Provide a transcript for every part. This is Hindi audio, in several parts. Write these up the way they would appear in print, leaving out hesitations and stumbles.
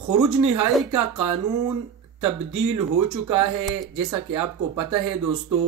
खुरूज निहाई का कानून तब्दील हो चुका है। जैसा कि आपको पता है दोस्तों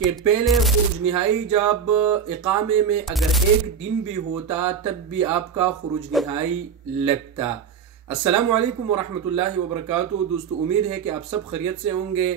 कि पहले खुरूज निहाई जब इकामे में अगर एक दिन भी होता तब भी आपका खुरूज निहाई लगता। अस्सलामु अलैकुम वरहमतुल्लाहि वबरकातुहू। दोस्तों उम्मीद है कि आप सब खैरियत से होंगे।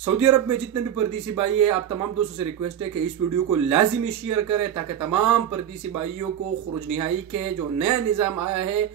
सऊदी अरब में जितने भी परदेसी भाई है, आप तमाम दोस्तों से रिक्वेस्ट है कि इस वीडियो को लाजिमी शेयर करें ताकि तमाम परदेसी भाइयों को खुरूज निहाई के जो नया निज़ाम आया है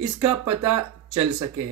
इसका पता चल सके।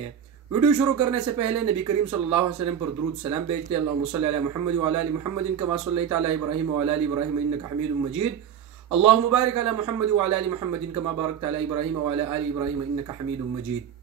वीडियो शुरू करने से पहले नबी करीम सल्लल्लाहु अलैहि वसल्लम पर दुरूद सलाम भेजते हैं। अल्लाहुम्मा सल्लि अला मुहम्मद व अला आलि मुहम्मद कमा सल्लैता अला इब्राहीम व अला आलि इब्राहीम इन्नका हमीदुम मजीद। अल्लाहुम्मा बारिक अला मुहम्मद व अला आलि मुहम्मद कमा बारकता अला इब्राहीम व अला आलि इब्राहीम इन्नका हमीदुम मजीद।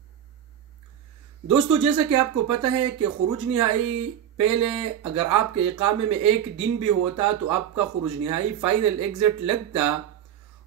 दोस्तों जैसा कि आपको पता है कि खुरूज निहाई पहले अगर आपके इकामे में एक दिन भी होता तो आपका खुरूज निहाई फाइनल एग्जिट लगता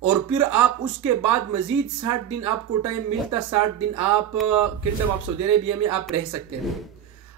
और फिर आप उसके बाद मजीद 60 दिन आपको टाइम मिलता। 60 दिन आप किंगडम ऑफ सऊदी अरेबिया में आप रह सकते थे।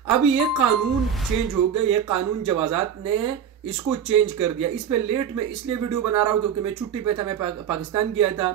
अब ये कानून चेंज हो गया। ये कानून जवाजात ने इसको चेंज कर दिया। इस पे लेट में इसलिए वीडियो बना रहा हूँ क्योंकि मैं छुट्टी पे था, मैं पाकिस्तान गया था।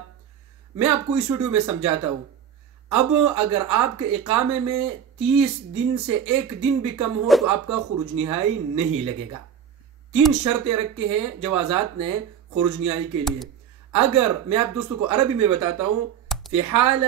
मैं आपको इस वीडियो में समझाता हूँ। अब अगर आपके इकामे में 30 दिन से एक दिन भी कम हो तो आपका खुरूज निहाई नहीं लगेगा। 3 शर्तें रखी हैं जवाजात ने खुरूज निहाई के लिए। अगर मैं आप दोस्तों को अरबी में बताता हूँ, फ़िहाल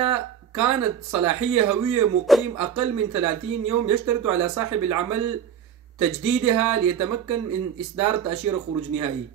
कानत सलाहिय्यह हविय्य मुक़ीम अक़ल मिन 30 यौम यश्तरितु अला साहिबिल अमल तजदीदहा लियतमक्कन मिन इस्दार ताशीर खुरूज निहाई।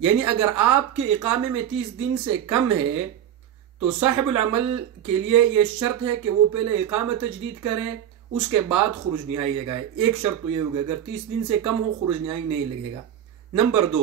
यानी अगर आपके इकामे में 30 दिन से कम है तो साहिबुल अमल के लिए यह शर्त है कि वो पहले इकामा तजदीद करें, उसके बाद खुरूज निहाई लगाए। एक शर्त तो ये होगी, अगर 30 दिन से कम हो खुरूज निहाई नहीं लगेगा। नंबर 2,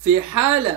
फ़िहाल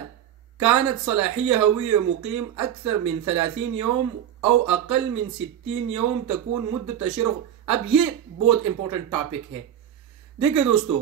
कानत सलाहिय्यह हविय्य मुक़ीम अक्सर मिन 30 यौम औ अक़ल मिन 60 यौम तकून मुद्दत तशरीह। अब ये बहुत इंपॉर्टेंट टॉपिक है। देखिए दोस्तों,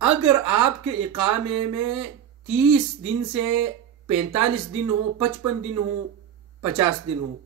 अगर आपके इकामे में 30 दिन से 45 दिन हो, 55 दिन हो, 50 दिन हो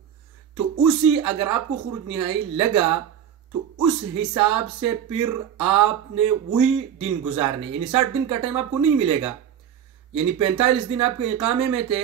तो उसी अगर आपको खुरूज निहाई लगा तो उस हिसाब से फिर आपने वही दिन गुजारने, यानी 60 दिन का टाइम आपको नहीं मिलेगा। यानी 45 दिन आपके इकामे में थे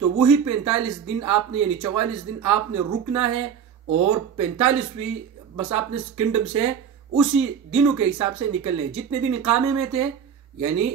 तो वही 45 दिन आपने, यानी 44 दिन आपने रुकना है और 45वीं बस आपने किंगडम से उसी दिनों के हिसाब से निकलने। जितने दिन इकामे में थे यानी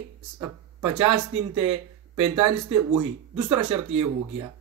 50 दिन थे, 45 थे, वही। दूसरा शर्त ये हो गया।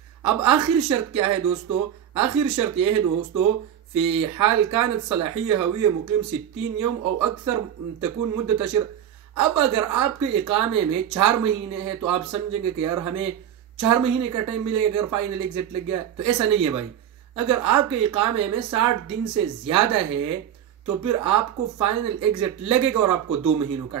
अब आखिर शर्त क्या है दोस्तों? आखिर शर्त यह है दोस्तों, फी हाल कानत सलाहिय्यह हविय्य मुक़ीम 60 यौम और अक्सर तकून मुद्दत तशरीह। अब अगर आपके इकामे में 4 महीने हैं तो आप समझेंगे कि यार हमें 4 महीने का टाइम मिलेगा अगर फाइनल एग्जिट लग गया। तो ऐसा नहीं है भाई। अगर आपके इकामे में 60 दिन से ज्यादा है तो फिर आपको फाइनल एग्जिट लगेगा और आपको 2 महीनों का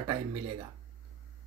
टाइम मिलेगा।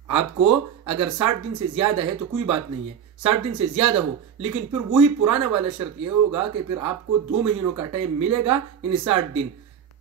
आपको अगर 60 दिन से ज्यादा है तो कोई बात नहीं है, 60 दिन से ज्यादा हो, लेकिन फिर वही पुराना वाला शर्त यह होगा कि फिर आपको 2 महीनों का टाइम मिलेगा। यानी 60 दिन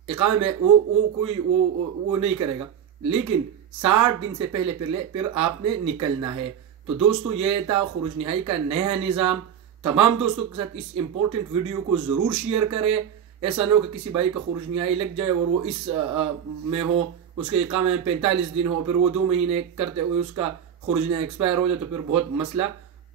इकामे में वो कोई वो नहीं करेगा, लेकिन 60 दिन से पहले फिर आपने निकलना है। तो दोस्तों ये था खुरूज निहाई का नया निज़ाम। तमाम दोस्तों के साथ इस इंपॉर्टेंट वीडियो को ज़रूर शेयर करें। ऐसा ना हो कि किसी भाई का खुरूज निहाई लग जाए और वो इस में हो, उसके इकामे में 45 दिन हो, फिर वो 2 महीने करते हुए उसका खुरूज निहाई एक्सपायर हो जाए तो फिर बहुत मसला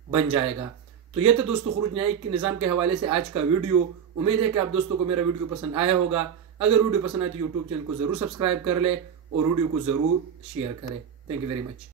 बन जाएगा। तो ये था दोस्तों खुरूज निहाई के निज़ाम के हवाले से आज का वीडियो। उम्मीद है कि आप दोस्तों को मेरा वीडियो पसंद आया होगा। अगर वीडियो पसंद आए तो यूट्यूब चैनल को ज़रूर सब्सक्राइब कर ले और वीडियो को ज़रूर शेयर करें। Thank you very much.